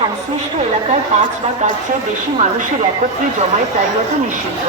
সংশ্লিষ্ট এলাকায় 5 বা তার চেয়ে বেশি মানুষের একত্রে জমায়েত আইনত নিষিদ্ধ।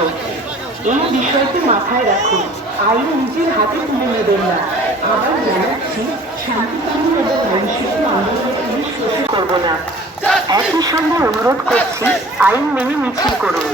এই বিষয়টি মাথায় রাখুন, আইন নিজের হাতে তুলে নেবেন না। আবার জানাচ্ছি, শান্তিপূর্ণ এবং আইনশৃঙ্খলা আন্দোলনে পুলিশ শোষণ করব না। একই সঙ্গে অনুরোধ করছি, আইন মেনে মিছিল করুন।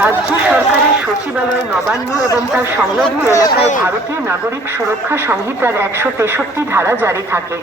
রাজ্য সরকারের সচিবালয় নবান্ন এবং তার সংলগ্ন এলাকায় ভারতীয় নাগরিক সুরক্ষা সংহিতার 163 ধারা জারি থাকে।